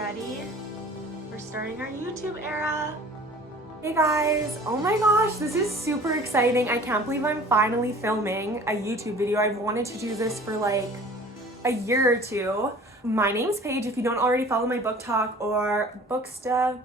ready? We're starting our YouTube era. Hey guys, oh my gosh, this is super exciting. I can't believe I'm finally filming a YouTube video. I've wanted to do this for like a year or two. My name's Paige. If you don't already follow my Booktok or Booksta,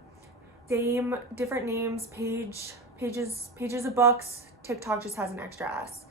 same, different names, pages of books. TikTok just has an extra S.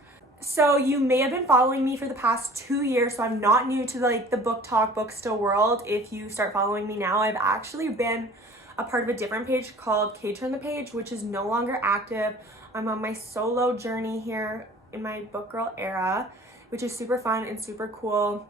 So you may have been following me for the past 2 years, so I'm not new to like the Booktok, Booksta world. If you start following me now, I've actually been a part of a different page called Turn the Page, which is no longer active. I'm on my solo journey here in my book girl era, which is super fun and super cool.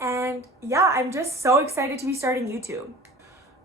And yeah, I'm just so excited to be starting YouTube.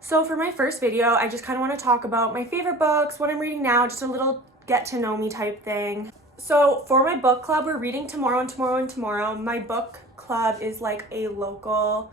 So for my first video, I just kind of want to talk about my favorite books, what I'm reading now, just a little get to know me type thing. So for my book club, we're reading tomorrow and tomorrow and tomorrow. My book club is like a local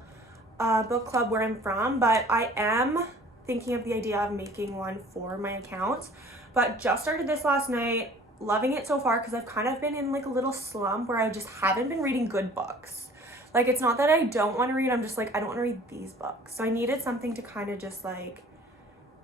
book club where I'm from, but I am thinking of the idea of making one for my account. But just started this last night, loving it so far because I've kind of been in like a little slump where I just haven't been reading good books. Like, it's not that I don't want to read, I'm just like, I don't want to read these books. So I needed something to kind of just like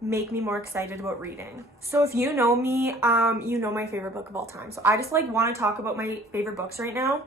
make me more excited about reading. So if you know me, you know my favorite book of all time. So I just like want to talk about my favorite books right now.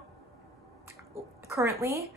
Currently,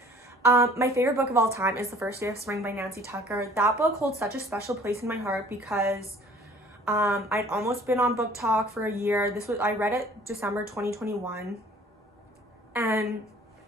my favorite book of all time is The First Day of Spring by Nancy Tucker. That book holds such a special place in my heart because I'd almost been on Booktok for a year. I read it December 2021, and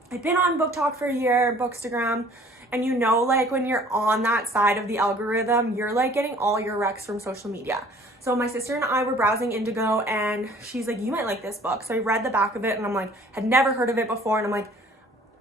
I've been on Booktok for a year, Bookstagram, and you know, like when you're on that side of the algorithm, you're like getting all your recs from social media. So my sister and I were browsing Indigo and she's like, you might like this book. So I read the back of it and I'm like, had never heard of it before. And I'm like,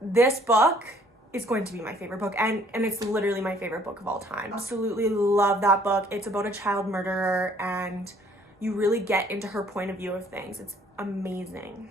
this book is going to be my favorite book. And it's literally my favorite book of all time. Absolutely love that book. It's about a child murderer and you really get into her point of view of things. It's amazing.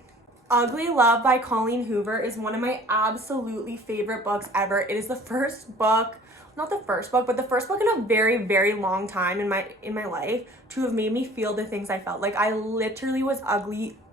Ugly Love by Colleen Hoover is one of my absolutely favorite books ever. It is the first book, not the first book, but the first book in a very, very long time in my life to have made me feel the things I felt. Like, I literally was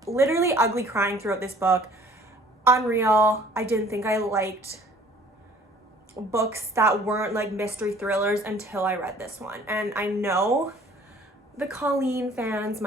literally ugly crying throughout this book. Unreal. I didn't think I liked books that weren't like mystery thrillers until I read this one. And I know the Colleen fans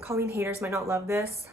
Colleen haters might not love this.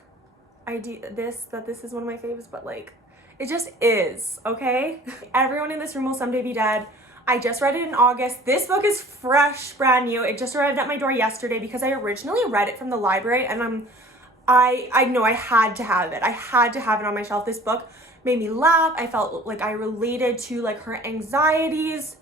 This is one of my favorites, but like, it just is, okay? Everyone in this room will someday be dead. I just read it in August. This book is fresh, brand new. It just arrived at my door yesterday because I originally read it from the library and I know I had to have it. I had to have it on my shelf. This book made me laugh. I felt like I related to like her anxieties.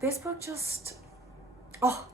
This book just, oh,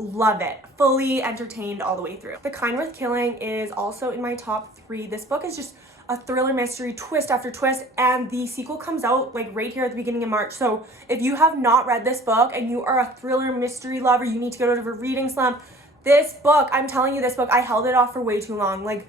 love it. Fully entertained all the way through. The Kind Worth Killing is also in my top 3. This book is just a thriller mystery, twist after twist, and the sequel comes out like right here at the beginning of March. So if you have not read this book and you are a thriller mystery lover, you need to get out of a reading slump. This book, I'm telling you, this book, I held it off for way too long. Like,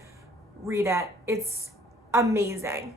read it. It's amazing.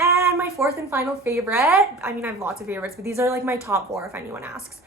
And my fourth and final favorite, I mean, I have lots of favorites, but these are like my top 4 if anyone asks,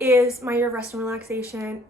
is My Year of Rest and Relaxation.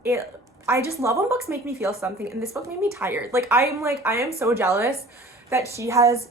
I just love when books make me feel something, and this book made me tired. Like, I am so jealous that she has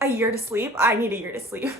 a year to sleep. I need a year to sleep.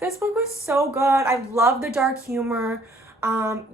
This book was so good. I love the dark humor.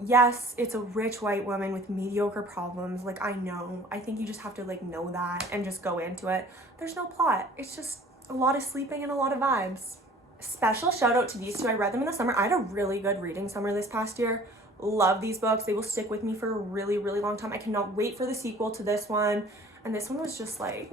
Yes, it's a rich white woman with mediocre problems. Like, I know. I think you just have to like know that and just go into it. There's no plot. It's just a lot of sleeping and a lot of vibes. Special shout out to these two. I read them in the summer. I had a really good reading summer this past year. Love these books. They will stick with me for a really, really long time. I cannot wait for the sequel to this one. And this one was just like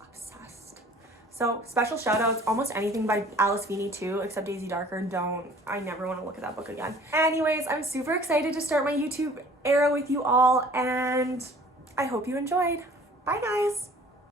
obsessed. So special shout outs. Almost anything by Alice Feeney too, except Daisy Darker. I never want to look at that book again. Anyways, I'm super excited to start my YouTube era with you all, and I hope you enjoyed. Bye guys.